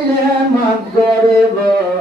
চাইলে মাফ করব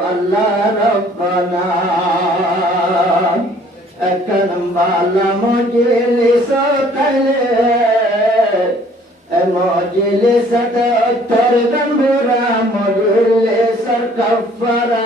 আল্লাহ রব্বানা এখন বালা মজলিস তাইলে মজলিস তোর গম্বুরা মজলিস কাফারা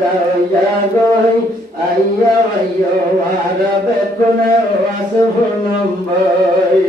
দয়া গই আইয়া আইয়া আরব কোন আসফুনম্বই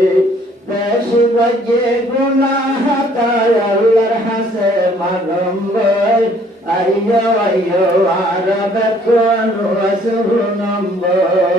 বেশি গজে গুনাহ তাই আল্লাহর হাসে মাগম্বই আইয়া আইয়া আরব কোন আসফুনম্বই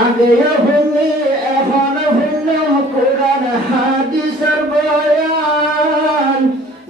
আগে ভূমি এখন ভুললাম কোরআন হাদিসের বয়ান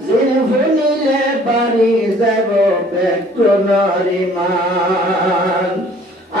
যে ভুলিলে পারি যাব পেট্রো নরিমান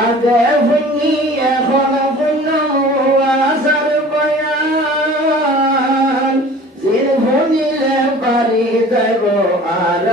আগে ভূমি এখন ভুললাম ওয়াজের বয়ান যে ভুলিলে পারি যাব আর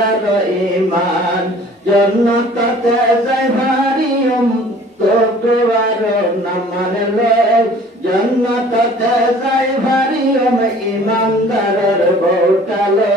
ইমান জান্নাতে যাই ভারিয়ম তোর নাম মানলে জান্নাতে যাই ভারিয়ম ইমানদারের বউটালে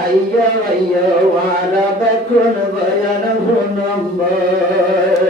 আইয়া আইয়া ওয়ারা বেকুন বয়ান ভুনম্বর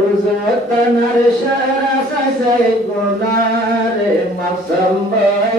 উজতনার সারা সাই গুনারে মাসম্বর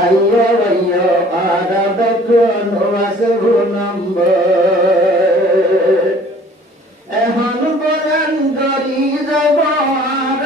আইয়া আইয়া ওয়ারা বেকুন ওয়াস ভুনম্বর এখন বলেন গরি যাব আর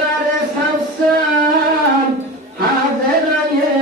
সাবসান হাজার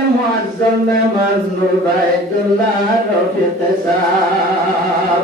মুআজ্জম মাজনু বাইতুল্লাহ রফিক সাহ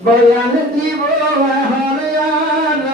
বয়ান দিব এখন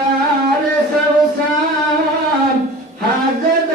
আর সাবসান হাজার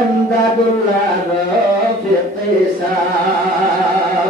এমদাদুল্লাহ রফিক সাহ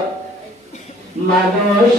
মানুষ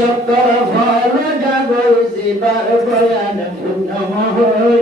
ফল জাগই জীবার বয়ান পূর্ণ হই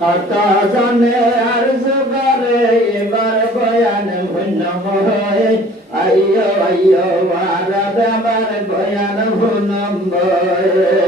কত জানে আর জোগারে এবার বয়ান পূর্ণ হই আইয়ো আইয়ো ওয়ারা বেবার বয়ান ভুনম্বর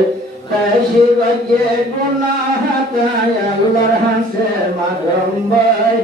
খাসি গজে গুনাহ তাই আল্লাহর হাসে মাগম্বর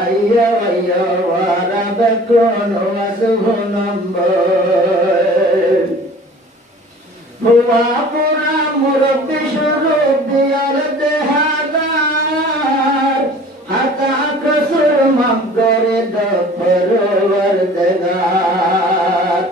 আইয়ো আইয়ো ওয়ারা বেকুন ওয়াস ভুনম্বর হুয়া পুরা মুরব্বি শুরু দিয়ার দেহাদার হাতা কসুর মগরে দফরওয়ার দেগার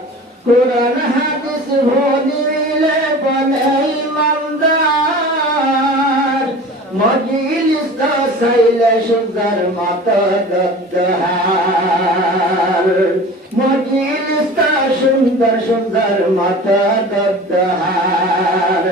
কুরআন হাদিস ভুলিলে বনে ইমানদার মজলিস তো সাইলে সুন্দর মাতা দদ্দার মজলিস তো সুন্দর সুন্দর মাতা দদ্দার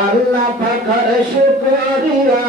আল্লাহ পাকের শুকরিয়া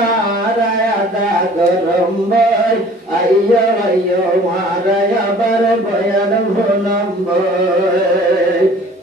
আদা করম ভাই আইয়া আইয়া মারায়া বার বয়ান ভুনম্বর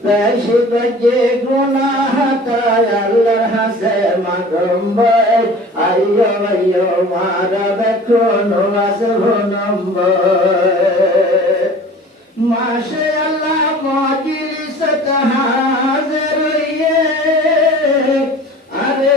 বেশি গজে গুনাহ তাই আল্লাহর হাসে মাগম্বর আইয়া আইয়া মারা বেকুন ওয়াস ভুনম্বর মাশা আল্লাহ মজলিস হাজির হইয়ে আরে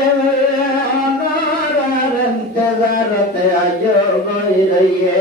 অনর ইন্তজারতে আজো গই রইয়ে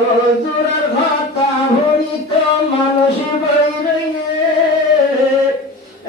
হুজুরের কথা হই তো মানুষ বই রইয়ে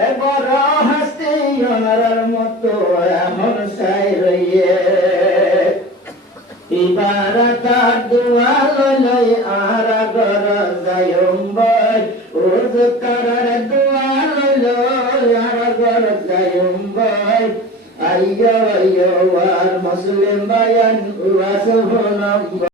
এবার হাসতে অনরের মতো এখন চাই রইয়ে ইবারতা দুয়া লই আর গর যায়ম্বর উজ করার দুয়া লই আর গর যায়ম্বর আইয়ো আইয়ো আর মুসলিম বায়ান ওয়াস ভুনম্বর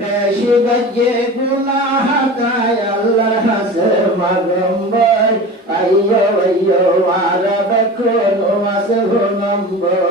বেশি গজে গুনাহ তাই আল্লাহর হাসে মাগম্বর আইয়ো আইয়ো আর বেকুন ওয়াস ভুনম্বর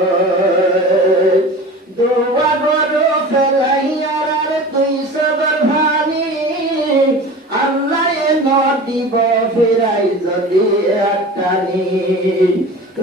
দুয়া গরু ফেলাইয়ার আর তুই সবর ভানি আল্লাহ নদিব ফিরাই যদি একটানি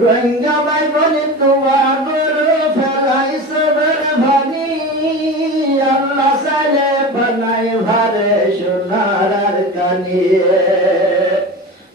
রঙ্গা ভাই বলে দুয়া গরু ফেলাই সবর ভানি আল্লাহ সালে বানাই ভারে সোনার আর কানি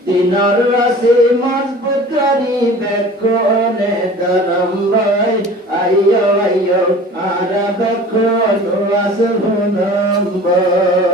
দিনর রাশি মজবুত করি বেকনে দরম ভাই আইয়ো আইয়ো আর বেকন ওয়াস ভুনম্বর